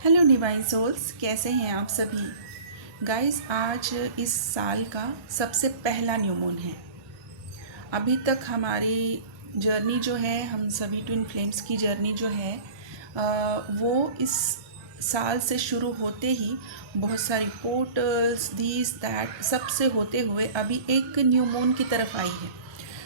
Hello divine souls, कैसे हैं आप सभी। गाइस, आज इस साल का सबसे पहला न्यू मून है। अभी तक हमारी जर्नी जो है, हम सभी ट्विन फ्लेम्स की जर्नी जो है वो इस साल से शुरू होते ही बहुत सारी पोर्टल्स दीस दैट सबसे होते हुए अभी एक न्यू मून की तरफ आई है।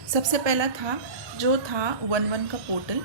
सबसे पहला था जो था 1-1 का पोर्टल,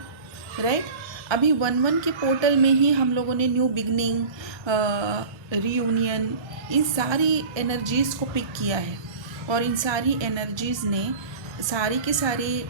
राइट। अभी 1-1 के पोर्टल में ही हम लोगों ने न्यू बिगनिंग, रीयूनियन, इन सारी एनर्जीज़ को पिक किया है। और इन सारी एनर्जीज़ ने सारी की सारी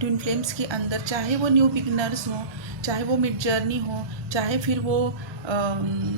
ट्विन फ्लेम्स के अंदर, चाहे वो न्यू बिगनर्स हों, चाहे वो मिड जर्नी हो, चाहे फिर वो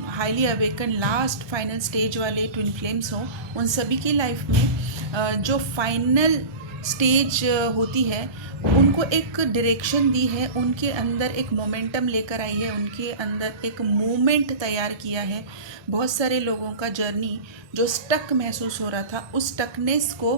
highly awaken last final stage वाले ट्विन फ्लेम्स हों, उन सभी की लाइफ में जो फाइनल स्टेज होती है, उनको एक डायरेक्शन दी है, उनके अंदर एक मोमेंटम लेकर आई है, उनके अंदर एक मूवमेंट तैयार किया है। बहुत सारे लोगों का जर्नी जो स्टक महसूस हो रहा था, उस स्टकनेस को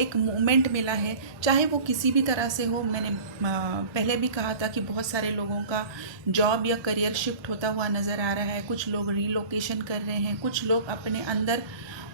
एक मूवमेंट मिला है, चाहे वो किसी भी तरह से हो। मैंने पहले भी कहा था कि बहुत सारे लोगों का जॉब या करियर शिफ्ट होता हुआ नज़र आ रहा है, कुछ लोग रीलोकेशन कर रहे हैं, कुछ लोग अपने अंदर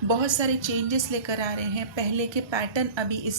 बहुत सारे चेंजेस लेकर आ रहे हैं। पहले के पैटर्न अभी इस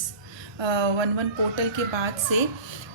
1-1 पोर्टल के बाद से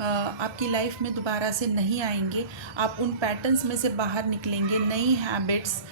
आपकी लाइफ में दोबारा से नहीं आएंगे। आप उन पैटर्न्स में से बाहर निकलेंगे, नई हैबिट्स,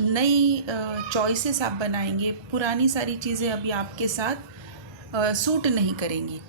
नई चॉइसेस आप बनाएंगे। पुरानी सारी चीज़ें अभी आपके साथ सूट नहीं करेंगी।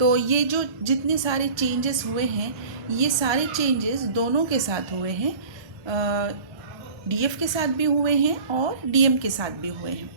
तो ये जो जितने सारे चेंजेस हुए हैं, ये सारे चेंजेस दोनों के साथ हुए हैं, डीएफ के साथ भी हुए हैं और डीएम के साथ भी हुए हैं।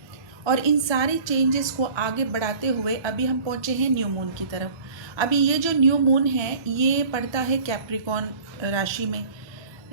और इन सारे चेंजेस को आगे बढ़ाते हुए अभी हम पहुँचे हैं न्यू मून की तरफ। अभी ये जो न्यू मून है, ये पड़ता है कैप्रिकॉन राशि में,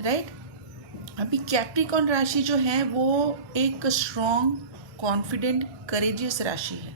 राइट। अभी कैप्रिकॉन राशि जो है वो एक स्ट्रॉन्ग, कॉन्फिडेंट, करेजियस राशि है।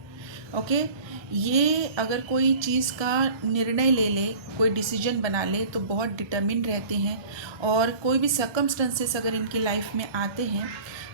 ओके, ये अगर कोई चीज़ का निर्णय ले ले, कोई डिसीजन बना ले, तो बहुत डिटर्मिन्ड रहते हैं। और कोई भी सर्कमस्टेंसेस अगर इनकी लाइफ में आते हैं,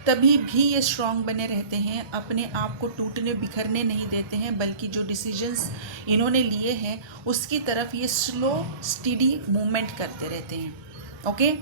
तभी भी ये स्ट्रॉन्ग बने रहते हैं, अपने आप को टूटने बिखरने नहीं देते हैं, बल्कि जो डिसीजंस इन्होंने लिए हैं उसकी तरफ ये स्लो स्टीडी मूवमेंट करते रहते हैं। ओके,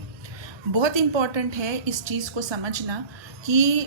बहुत इम्पॉर्टेंट है इस चीज़ को समझना कि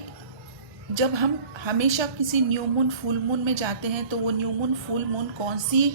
जब हम हमेशा किसी न्यू मून फुल मून में जाते हैं, तो वो न्यू मून फुल मून कौन सी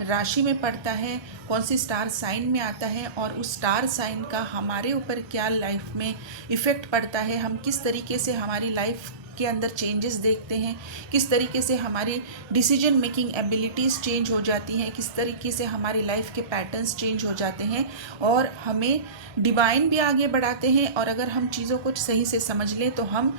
राशि में पड़ता है, कौन सी स्टार साइन में आता है, और उस स्टार साइन का हमारे ऊपर क्या लाइफ में इफ़ेक्ट पड़ता है, हम किस तरीके से हमारी लाइफ के अंदर चेंजेस देखते हैं, किस तरीके से हमारी डिसीजन मेकिंग एबिलिटीज़ चेंज हो जाती हैं, किस तरीके से हमारी लाइफ के पैटर्न्स चेंज हो जाते हैं, और हमें डिवाइन भी आगे बढ़ाते हैं। और अगर हम चीज़ों को सही से समझ लें तो हम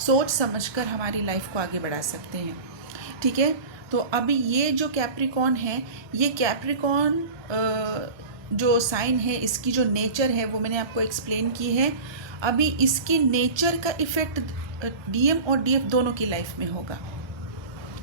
सोच समझकर हमारी लाइफ को आगे बढ़ा सकते हैं। ठीक है, तो अभी ये जो कैप्रिकॉन है, ये कैप्रिकॉन जो साइन है, इसकी जो नेचर है वो मैंने आपको एक्सप्लेन की है। अभी इसकी नेचर का इफ़ेक्ट डीएम और डीएफ दोनों की लाइफ में होगा।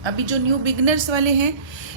अभी जो न्यू बिगनर्स वाले हैं,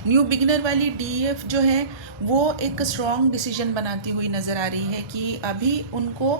न्यू बिगनर वाली डीएफ जो है वो एक स्ट्रॉन्ग डिसीजन बनाती हुई नज़र आ रही है कि अभी उनको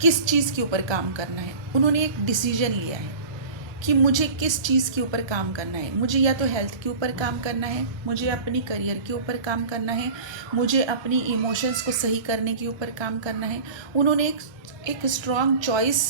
किस चीज़ के ऊपर काम करना है। उन्होंने एक डिसीजन लिया है कि मुझे किस चीज़ के ऊपर काम करना है। मुझे या तो हेल्थ के ऊपर काम करना है, मुझे अपनी करियर के ऊपर काम करना है, मुझे अपनी इमोशंस को सही करने के ऊपर काम करना है। उन्होंने एक स्ट्रॉन्ग चॉइस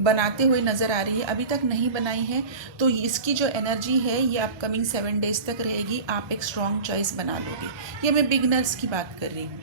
बनाते हुए नज़र आ रही है। अभी तक नहीं बनाई है, तो इसकी जो एनर्जी है ये अपकमिंग 7 डेज़ तक रहेगी। आप एक स्ट्रॉन्ग चॉइस बना लोगे। ये मैं बिगनर्स की बात कर रही हूँ।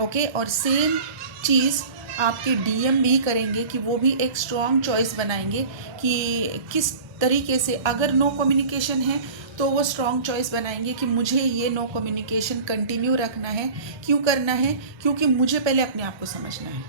ओके, और सेम चीज़ आपके डीएम भी करेंगे कि वो भी एक स्ट्रॉन्ग चॉइस बनाएंगे कि किस तरीके से, अगर नो कम्युनिकेशन है तो वो स्ट्रॉन्ग चॉइस बनाएंगे कि मुझे ये नो कम्युनिकेशन कंटिन्यू रखना है। क्यों करना है? क्योंकि मुझे पहले अपने आप को समझना है।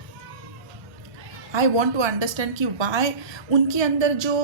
आई वॉन्ट टू अंडरस्टैंड कि वाई उनके अंदर जो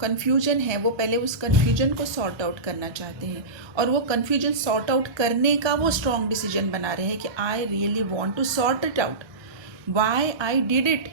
कन्फ्यूजन है, वो पहले उस कन्फ्यूजन को सॉर्ट आउट करना चाहते हैं, और वो कन्फ्यूजन सॉर्ट आउट करने का वो स्ट्रॉन्ग डिसीजन बना रहे हैं कि I really want to sort it out, why I did it.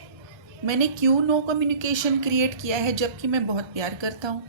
मैंने क्यों नो कम्युनिकेशन क्रिएट किया है जबकि मैं बहुत प्यार करता हूँ।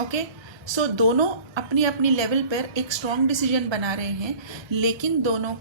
ओके, सो दोनों अपनी अपनी लेवल पर एक स्ट्रॉन्ग डिसीजन बना रहे हैं, लेकिन दोनों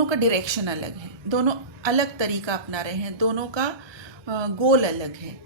का डायरेक्शन अलग है, दोनों अलग तरीका अपना रहे हैं, दोनों का गोल अलग है।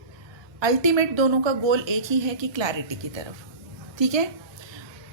अल्टीमेट दोनों का गोल एक ही है कि क्लैरिटी की तरफ। ठीक है,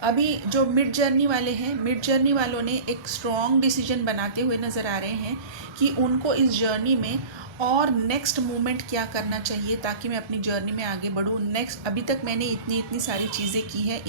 अभी जो मिड जर्नी वाले हैं, मिड जर्नी वालों ने एक स्ट्रॉन्ग डिसीजन बनाते हुए नज़र आ रहे हैं कि उनको इस जर्नी में और नेक्स्ट मूवमेंट क्या करना चाहिए ताकि मैं अपनी जर्नी में आगे बढ़ूँ। नेक्स्ट, अभी तक मैंने इतनी इतनी सारी चीज़ें की हैं,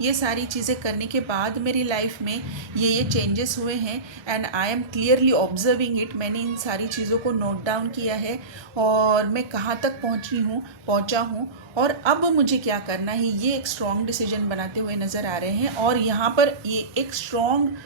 ये सारी चीज़ें करने के बाद मेरी लाइफ में ये चेंजेस हुए हैं and I am clearly observing it. मैंने इन सारी चीज़ों को नोट डाउन किया है और मैं कहाँ तक पहुँचा हूँ और अब मुझे क्या करना है, ये एक स्ट्रॉन्ग डिसीजन बनाते हुए नज़र आ रहे हैं। और यहाँ पर ये एक स्ट्रॉन्ग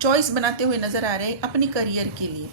चॉइस बनाते हुए नज़र आ रहे हैं अपनी करियर के लिए,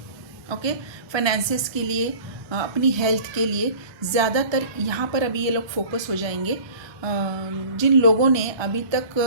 ओके, फाइनेंसेस के लिए, अपनी हेल्थ के लिए। ज़्यादातर यहाँ पर अभी ये लोग फोकस हो जाएंगे जिन लोगों ने अभी तक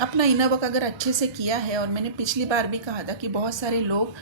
अपना इनर वर्क अगर अच्छे से किया है। और मैंने पिछली बार भी कहा था कि बहुत सारे लोग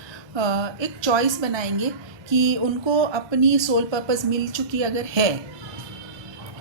एक चॉइस बनाएंगे कि उनको अपनी सोल पर्पस मिल चुकी अगर है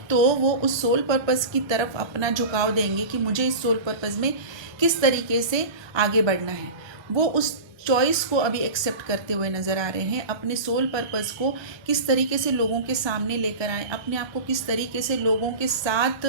तो वो उस सोल पर्पस की तरफ अपना झुकाव देंगे कि मुझे इस सोल पर्पस में किस तरीके से आगे बढ़ना है। वो उस चॉइस को अभी एक्सेप्ट करते हुए नज़र आ रहे हैं। अपने सोल पर्पस को किस तरीके से लोगों के सामने लेकर आएँ, अपने आप को किस तरीके से लोगों के साथ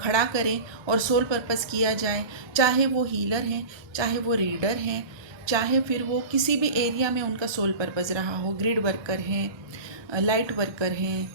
खड़ा करें और सोल पर्पस किया जाए। चाहे वो हीलर हैं, चाहे वो रीडर हैं, चाहे फिर वो किसी भी एरिया में उनका सोल पर्पस रहा हो, ग्रिड वर्कर हैं, लाइट वर्कर हैं,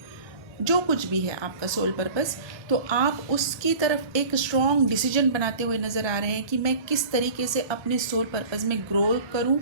जो कुछ भी है आपका सोल पर्पस, तो आप उसकी तरफ एक स्ट्रॉन्ग डिसीजन बनाते हुए नज़र आ रहे हैं कि मैं किस तरीके से अपने सोल पर्पस में ग्रो करूं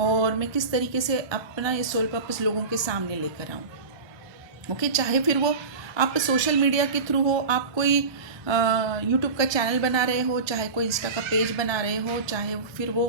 और मैं किस तरीके से अपना ये सोल पर्पस लोगों के सामने लेकर आऊं। ओके, चाहे फिर वो आप सोशल मीडिया के थ्रू हो, आप कोई यूट्यूब का चैनल बना रहे हो, चाहे कोई इंस्टा का पेज बना रहे हो, चाहे फिर वो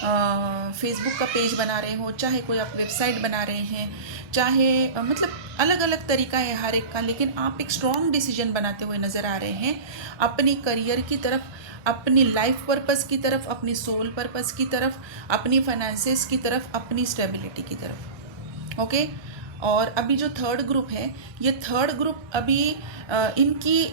फेसबुक का पेज बना रहे हो, चाहे कोई आप वेबसाइट बना रहे हैं, चाहे मतलब अलग अलग तरीका है हर एक का। लेकिन आप एक स्ट्रॉन्ग डिसीजन बनाते हुए नज़र आ रहे हैं अपनी करियर की तरफ, अपनी लाइफ पर्पस की तरफ, अपनी सोल पर्पस की तरफ, अपनी फाइनेंसेस की तरफ, अपनी स्टेबिलिटी की तरफ। ओके, और अभी जो थर्ड ग्रुप है, ये थर्ड ग्रुप अभी इनकी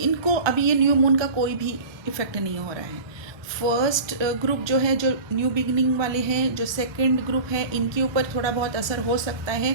इनको अभी ये न्यू मून का कोई भी इफ़ेक्ट नहीं हो रहा है। फर्स्ट ग्रुप जो है, जो न्यू बिगनिंग वाले हैं, जो सेकंड ग्रुप है, इनके ऊपर थोड़ा बहुत असर हो सकता है।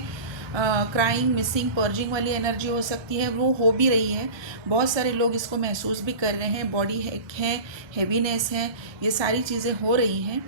क्राइंग, मिसिंग, पर्जिंग वाली एनर्जी हो सकती है, वो हो भी रही है। बहुत सारे लोग इसको महसूस भी कर रहे हैं, बॉडी है, हैवीनेस है, ये सारी चीज़ें हो रही हैं।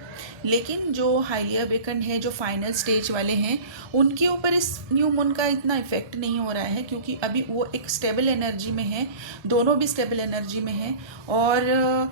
लेकिन जो हाईली अवेकन्ड है, जो फाइनल स्टेज वाले हैं, उनके ऊपर इस न्यू मून का इतना इफेक्ट नहीं हो रहा है क्योंकि अभी वो एक स्टेबल एनर्जी में है, दोनों भी स्टेबल एनर्जी में है और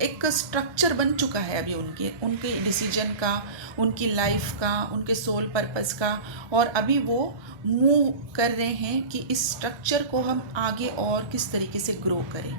एक स्ट्रक्चर बन चुका है अभी उनके डिसीजन का, उनकी लाइफ का, उनके सोल पर्पस का। और अभी वो मूव कर रहे हैं कि इस स्ट्रक्चर को हम आगे और किस तरीके से ग्रो करें।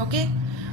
ओके,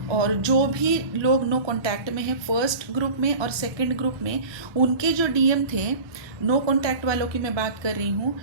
और जो भी लोग नो कांटेक्ट में हैं फर्स्ट ग्रुप में और सेकंड ग्रुप में, उनके जो डीएम थे, नो कांटेक्ट वालों की मैं बात कर रही हूँ,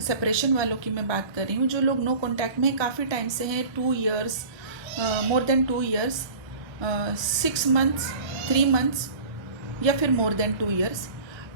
सेपरेशन वालों की मैं बात कर रही हूँ, जो लोग नो कांटेक्ट में काफ़ी टाइम से हैं, 2 years, more than 2 years, 6 months, 3 months या फिर मोर देन 2 years,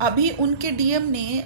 अभी उनके डीएम ने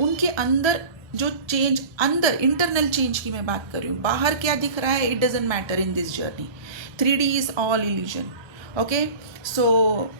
उनके अंदर जो चेंज, अंदर इंटरनल चेंज की मैं बात कर रही हूँ, बाहर क्या दिख रहा है, it doesn't matter in this journey. 3D is all illusion. Okay, so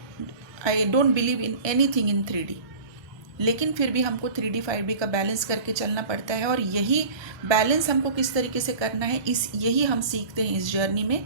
I don't believe in anything in 3D, लेकिन फिर भी हमको 3D 5D का बैलेंस करके चलना पड़ता है और यही बैलेंस हमको किस तरीके से करना है यही हम सीखते हैं इस जर्नी में।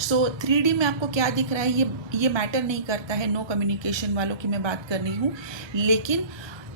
सो 3D में आपको क्या दिख रहा है ये मैटर नहीं करता है। नो कम्युनिकेशन वालों की मैं बात कर रही हूँ, लेकिन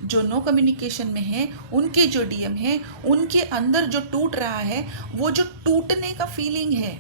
जो नो कम्युनिकेशन में है, उनके जो डीएम हैं, उनके अंदर जो टूट रहा है, वो जो टूटने का फीलिंग है,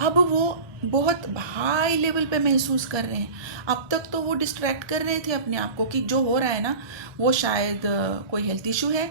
अब वो बहुत हाई लेवल पे महसूस कर रहे हैं। अब तक तो वो डिस्ट्रैक्ट कर रहे थे अपने आप को कि जो हो रहा है ना, वो शायद कोई हेल्थ इशू है,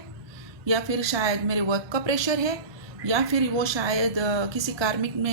या फिर शायद मेरे वर्क का प्रेशर है, या फिर वो शायद किसी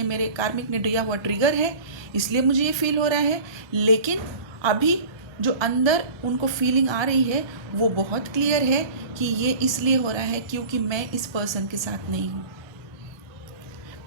मेरे कार्मिक ने दिया हुआ ट्रिगर है, इसलिए मुझे ये फील हो रहा है। लेकिन अभी जो अंदर उनको फीलिंग आ रही है वो बहुत क्लियर है कि ये इसलिए हो रहा है क्योंकि मैं इस पर्सन के साथ नहीं हूँ।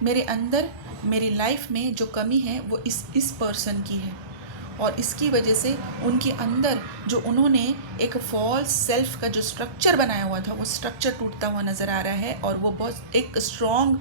मेरे अंदर, मेरी लाइफ में जो कमी है वो इस पर्सन की है, और इसकी वजह से उनके अंदर जो उन्होंने एक फॉल्स सेल्फ का जो स्ट्रक्चर बनाया हुआ था, वो स्ट्रक्चर टूटता हुआ नज़र आ रहा है। और वो बहुत एक स्ट्रॉन्ग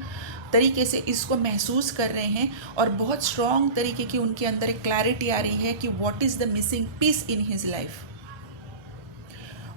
तरीके से इसको महसूस कर रहे हैं और बहुत स्ट्रॉन्ग तरीके की उनके अंदर एक क्लैरिटी आ रही है कि what is the missing piece in his life.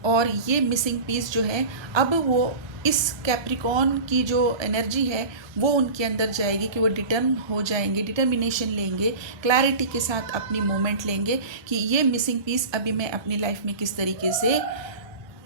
और ये मिसिंग पीस जो है अब वो इस कैप्रिकॉन की जो एनर्जी है वो उनके अंदर जाएगी कि वो डिटर्म हो जाएंगे, डिटर्मिनेशन लेंगे, क्लैरिटी के साथ अपनी मोमेंट लेंगे कि ये मिसिंग पीस अभी मैं अपनी लाइफ में किस तरीके से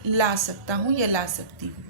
ला सकता हूँ या ला सकती हूँ।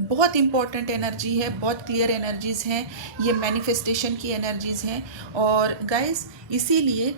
बहुत इंपॉर्टेंट एनर्जी है, बहुत क्लियर एनर्जीज़ हैं, ये मैनिफेस्टेशन की एनर्जीज़ हैं। और गाइस इसीलिए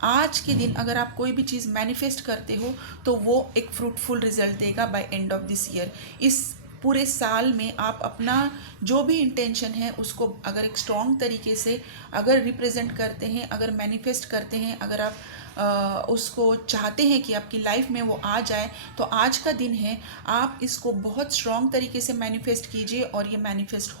आज के दिन अगर आप कोई भी चीज़ मैनिफेस्ट करते हो तो वो एक फ्रूटफुल रिजल्ट देगा by end of this year. इस पूरे साल में आप अपना जो भी इंटेंशन है उसको अगर एक स्ट्रॉन्ग तरीके से अगर रिप्रेजेंट करते हैं, अगर मैनिफेस्ट करते हैं, अगर आप उसको चाहते हैं कि आपकी लाइफ में वो आ जाए, तो आज का दिन है, आप इसको बहुत स्ट्रॉन्ग तरीके से मैनिफेस्ट कीजिए और ये मैनिफेस्ट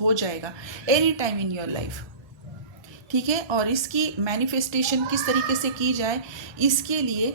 हो जाएगा any time in your life. ठीक है। और इसकी मैनिफेस्टेशन किस तरीके से की जाए, इसके लिए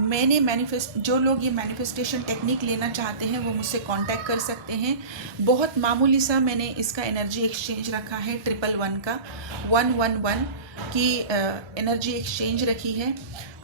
मैंने जो लोग ये मैनिफेस्टेशन टेक्निक लेना चाहते हैं वो मुझसे कांटेक्ट कर सकते हैं। बहुत मामूली सा मैंने इसका एनर्जी एक्सचेंज रखा है, 111 का 111 की एनर्जी एक्सचेंज रखी है।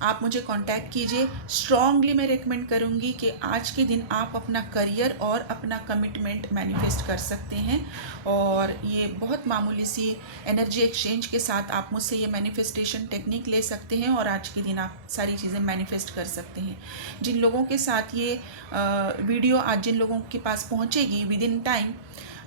आप मुझे कांटेक्ट कीजिए। स्ट्रांगली मैं रेकमेंड करूँगी कि आज के दिन आप अपना करियर और अपना कमिटमेंट मैनिफेस्ट कर सकते हैं। और ये बहुत मामूली सी एनर्जी एक्सचेंज के साथ आप मुझसे ये मैनिफेस्टेशन टेक्निक ले सकते हैं और आज के दिन आप सारी चीज़ें मैनिफेस्ट कर सकते हैं। जिन लोगों के साथ ये वीडियो आज जिन लोगों के पास पहुंचेगी विद इन टाइम,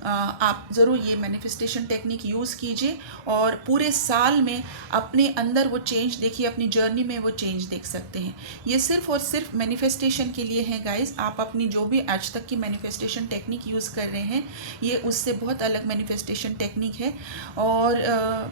आप ज़रूर ये मैनिफेस्टेशन टेक्निक यूज़ कीजिए और पूरे साल में अपने अंदर वो चेंज देखिए, अपनी जर्नी में वो चेंज देख सकते हैं। ये सिर्फ और सिर्फ मैनिफेस्टेशन के लिए है गाइस। आप अपनी जो भी आज तक की मैनिफेस्टेशन टेक्निक यूज़ कर रहे हैं ये उससे बहुत अलग मैनिफेस्टेशन टेक्निक है। और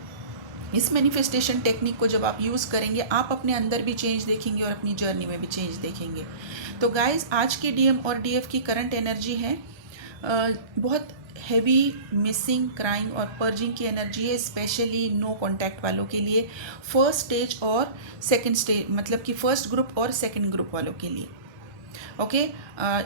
इस मैनिफेस्टेशन टेक्निक को जब आप यूज़ करेंगे आप अपने अंदर भी चेंज देखेंगे और अपनी जर्नी में भी चेंज देखेंगे। तो गाइस आज की डीएम और डीएफ की करंट एनर्जी है बहुत हैवी मिसिंग, क्राइंग और पर्जिंग की एनर्जी है, स्पेशली नो कांटेक्ट वालों के लिए, फर्स्ट स्टेज और सेकंड स्टेज, मतलब कि फर्स्ट ग्रुप और सेकंड ग्रुप वालों के लिए। ओके।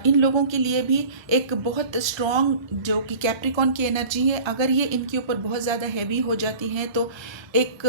इन लोगों के लिए भी एक बहुत स्ट्रॉन्ग जो कि कैप्रिकॉन की एनर्जी है, अगर ये इनके ऊपर बहुत ज़्यादा हैवी हो जाती है तो एक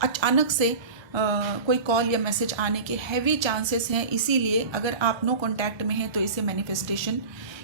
अचानक से कोई कॉल या मैसेज आने के हैवी चांसेस हैं। इसीलिए अगर आप नो कांटेक्ट में हैं तो इसे मैनिफेस्टेशन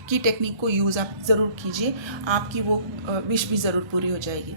की टेक्निक को यूज़ आप ज़रूर कीजिए, आपकी वो विश भी ज़रूर पूरी हो जाएगी।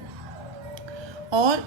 और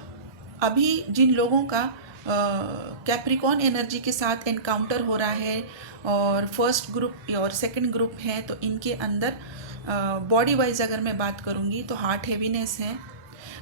अभी जिन लोगों का कैप्रिकॉन एनर्जी के साथ एनकाउंटर हो रहा है और फर्स्ट ग्रुप और सेकंड ग्रुप है, तो इनके अंदर बॉडी वाइज अगर मैं बात करूँगी तो हार्ट हैवीनेस है,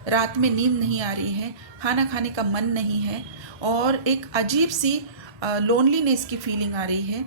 रात में नींद नहीं आ रही है, खाना खाने का मन नहीं है और एक अजीब सी लोनलीनेस की फीलिंग आ रही है,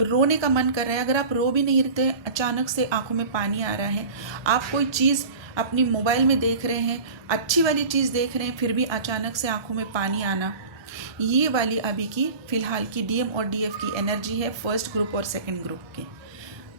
रोने का मन कर रहा है। अगर आप रो भी नहीं रहते, अचानक से आंखों में पानी आ रहा है, आप कोई चीज़ अपनी मोबाइल में देख रहे हैं, अच्छी वाली चीज़ देख रहे हैं, फिर भी अचानक से आंखों में पानी आना, ये वाली अभी की फ़िलहाल की डीएम और डीएफ की एनर्जी है फर्स्ट ग्रुप और सेकंड ग्रुप की।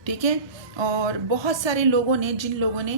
ठीक है। और बहुत सारे लोगों ने, जिन लोगों ने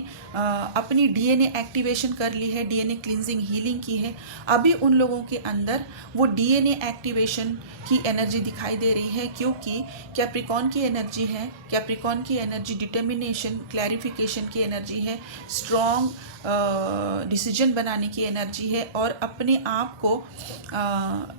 अपनी डीएनए एक्टिवेशन कर ली है, डीएनए क्लिनजिंग हीलिंग की है, अभी उन लोगों के अंदर वो डीएनए एक्टिवेशन की एनर्जी दिखाई दे रही है, क्योंकि कैप्रिकॉन की एनर्जी है। कैप्रिकॉन की एनर्जी डिटर्मिनेशन, क्लैरिफिकेशन की एनर्जी है, स्ट्रॉन्ग डिसीजन बनाने की एनर्जी है और अपने आप को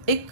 एक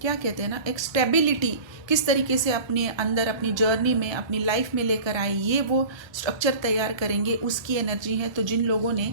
क्या कहते हैं ना, एक स्टेबिलिटी किस तरीके से अपने अंदर अपनी जर्नी में अपनी लाइफ में लेकर आए, ये वो स्ट्रक्चर तैयार करेंगे, उसकी एनर्जी है। तो जिन लोगों ने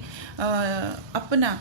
अपना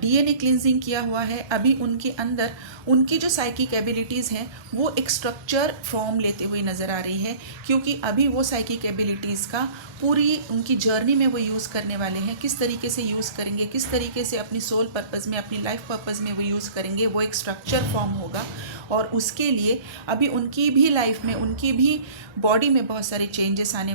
डीएनए क्लिनजिंग किया हुआ है, अभी उनके अंदर उनकी जो साइकिक एबिलिटीज़ हैं वो एक स्ट्रक्चर फॉर्म लेते हुए नज़र आ रही है, क्योंकि अभी वो साइकिक एबिलिटीज़ का पूरी उनकी जर्नी में वो यूज़ करने वाले हैं। किस तरीके से यूज़ करेंगे, किस तरीके से अपनी सोल पर्पज़ में, अपनी लाइफ पर्पज़ में वो यूज़ करेंगे, वो एक स्ट्रक्चर फॉर्म होगा। और उसके लिए अभी उनकी भी लाइफ में, उनकी भी बॉडी में बहुत सारे चेंजेस आने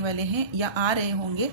वाले हैं या आ रहे होंगे।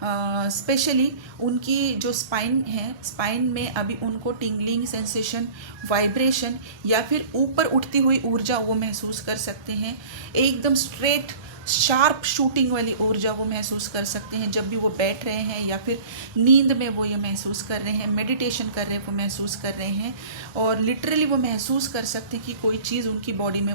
स्पेशली उनकी जो स्पाइन है, स्पाइन में अभी उनको टिंगलिंग सेंसेशन, वाइब्रेशन या फिर ऊपर उठती हुई ऊर्जा वो महसूस कर सकते हैं। एकदम स्ट्रेट शार्प शूटिंग वाली ऊर्जा वो महसूस कर सकते हैं जब भी वो बैठ रहे हैं या फिर नींद में वो ये महसूस कर रहे हैं, मेडिटेशन कर रहे हैं वो महसूस कर रहे हैं, और लिटरली वो महसूस कर सकते हैं कि कोई चीज़ उनकी बॉडी में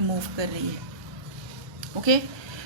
मूव कर रही है। ओके।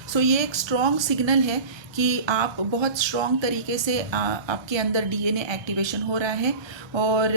सो ये एक स्ट्रॉन्ग सिग्नल है कि आप बहुत स्ट्रॉन्ग तरीके से आपके अंदर डीएनए एक्टिवेशन हो रहा है। और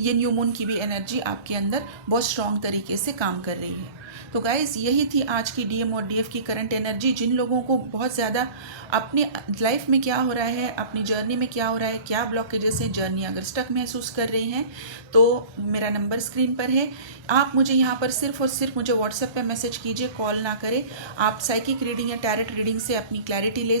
ये न्यू मून की भी एनर्जी आपके अंदर बहुत स्ट्रॉन्ग तरीके से काम कर रही है। तो गाइस यही थी आज की डीएम और डीएफ की करंट एनर्जी। जिन लोगों को बहुत ज़्यादा अपने लाइफ में क्या हो रहा है, अपनी जर्नी में क्या हो रहा है, क्या ब्लॉकेजेस हैं, जर्नी अगर स्टक महसूस कर रही हैं, तो मेरा नंबर स्क्रीन पर है। आप मुझे यहाँ पर सिर्फ और सिर्फ मुझे व्हाट्सएप पे मैसेज कीजिए, कॉल ना करें। आप साइकिक रीडिंग या टैरेट रीडिंग से अपनी क्लैरिटी ले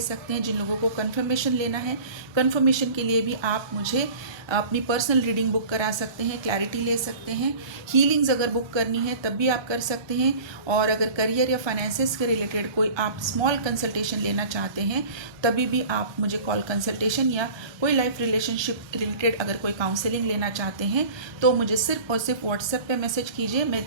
सकते हैं। जिन लोगों को कन्फर्मेशन लेना है, कन्फर्मेशन के लिए भी आप मुझे अपनी पर्सनल रीडिंग बुक करा सकते हैं, क्लैरिटी ले सकते हैं। हीलिंग्स अगर बुक करनी है तब भी आप कर सकते हैं। और अगर करियर या फाइनेंसेस के रिलेटेड कोई आप स्मॉल कंसल्टेशन लेना चाहते हैं तभी भी आप मुझे कॉल कंसल्टेशन, या कोई लाइफ रिलेशनशिप रिलेटेड अगर कोई काउंसलिंग लेना चाहते हैं तो मुझे सिर्फ और सिर्फ व्हाट्सएप पे मैसेज कीजिए, मेरी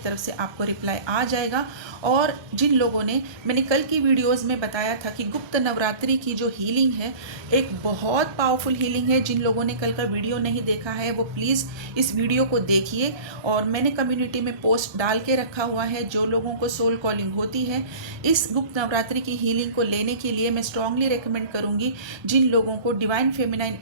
तरफ से आपको रिप्लाई आ जाएगा। और जिन लोगों ने, मैंने कल की वीडियोज़ में बताया था कि गुप्त नवरात्रि की जो हीलिंग है एक बहुत पावरफुल हीलिंग है। जिन लोगों ने कल का वीडियो नहीं देखा है वो प्लीज़ इस वीडियो को देखिए। और मैंने कम्युनिटी में पोस्ट डाल के रखा हुआ है, जो लोगों को सोल कॉलिंग होती है इस गुप्त नवरात्रि की हीलिंग को लेने के लिए मैं स्ट्रांगली रेकमेंड करूंगी। जिन लोगों को डिवाइन फेमिनाइन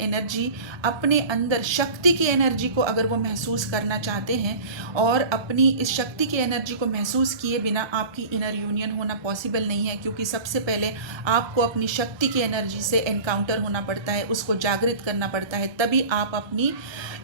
एनर्जी, अपने अंदर शक्ति की एनर्जी को अगर वो महसूस करना चाहते हैं, और अपनी इस शक्ति की एनर्जी को महसूस किए बिना आपकी इनर यूनियन होना पॉसिबल नहीं है, क्योंकि सबसे पहले आपको अपनी शक्ति की एनर्जी से एनकाउंटर होना पड़ता है, उसको जागृत करना पड़ता है, तभी आप अपनी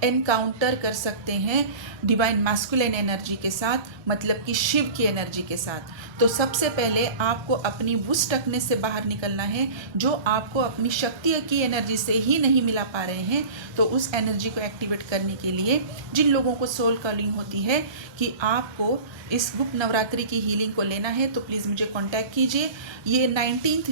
एनकाउंटर कर सकते हैं डिवाइन मैस्कुलिन एनर्जी के साथ, मतलब कि शिव की एनर्जी के साथ। तो सबसे पहले आपको अपनी वो स्टकनेस से बाहर निकलना है जो आपको अपनी शक्ति की एनर्जी से ही नहीं मिला पा रहे हैं। तो उस एनर्जी को एक्टिवेट करने के लिए जिन लोगों को सोल कॉलिंग होती है कि आपको इस गुप्त नवरात्रि की हीलिंग को लेना है, तो प्लीज़ मुझे कांटेक्ट कीजिए। ये 19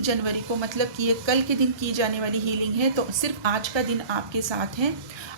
जनवरी को, मतलब कि ये कल के दिन की जाने वाली हीलिंग है, तो सिर्फ आज का दिन आपके साथ है।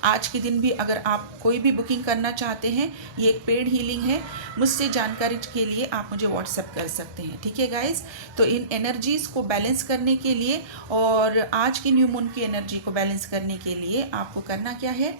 आज के दिन भी अगर आप कोई भी बुकिंग करना चाहते हैं, ये एक पेड हीलिंग है, मुझसे जानकारी के लिए आप मुझे व्हाट्सएप कर सकते हैं। ठीक है गाइस, तो इन एनर्जीज़ को बैलेंस करने के लिए और आज की न्यू मून की एनर्जी को बैलेंस करने के लिए आपको करना क्या है,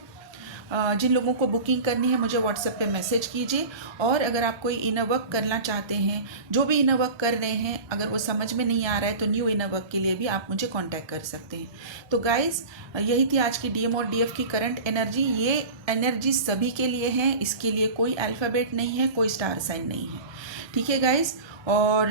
जिन लोगों को बुकिंग करनी है मुझे व्हाट्सएप पे मैसेज कीजिए। और अगर आप कोई इनर वर्क करना चाहते हैं, जो भी इनर वर्क कर रहे हैं, अगर वो समझ में नहीं आ रहा है तो न्यू इनर वर्क के लिए भी आप मुझे कांटेक्ट कर सकते हैं। तो गाइस यही थी आज की डीएम और डीएफ की करंट एनर्जी। ये एनर्जी सभी के लिए है, इसके लिए कोई अल्फ़ाबेट नहीं है, कोई स्टार साइन नहीं है। ठीक है गाइस, और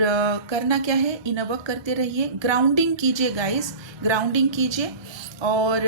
करना क्या है, इनर वर्क करते रहिए, ग्राउंडिंग कीजिए गाइस, ग्राउंडिंग कीजिए और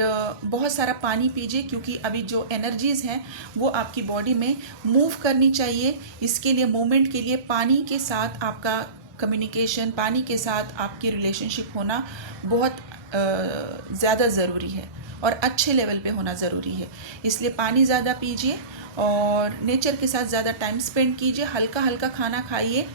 बहुत सारा पानी पीजिए, क्योंकि अभी जो एनर्जीज़ हैं वो आपकी बॉडी में मूव करनी चाहिए। इसके लिए, मूवमेंट के लिए पानी के साथ आपका कम्युनिकेशन, पानी के साथ आपकी रिलेशनशिप होना बहुत ज़्यादा ज़रूरी है और अच्छे लेवल पे होना ज़रूरी है। इसलिए पानी ज़्यादा पीजिए और नेचर के साथ ज़्यादा टाइम स्पेंड कीजिए, हल्का हल्का खाना खाइए।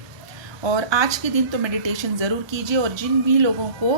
और आज के दिन तो मेडिटेशन ज़रूर कीजिए। और जिन भी लोगों को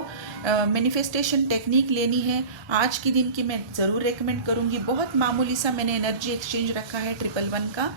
मैनिफेस्टेशन टेक्निक लेनी है, आज के दिन की मैं ज़रूर रेकमेंड करूँगी। बहुत मामूली सा मैंने एनर्जी एक्सचेंज रखा है 111 का,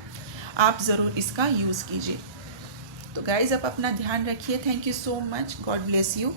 आप ज़रूर इसका यूज़ कीजिए। तो गाइज़, आप अपना ध्यान रखिए। Thank you so much, God bless you.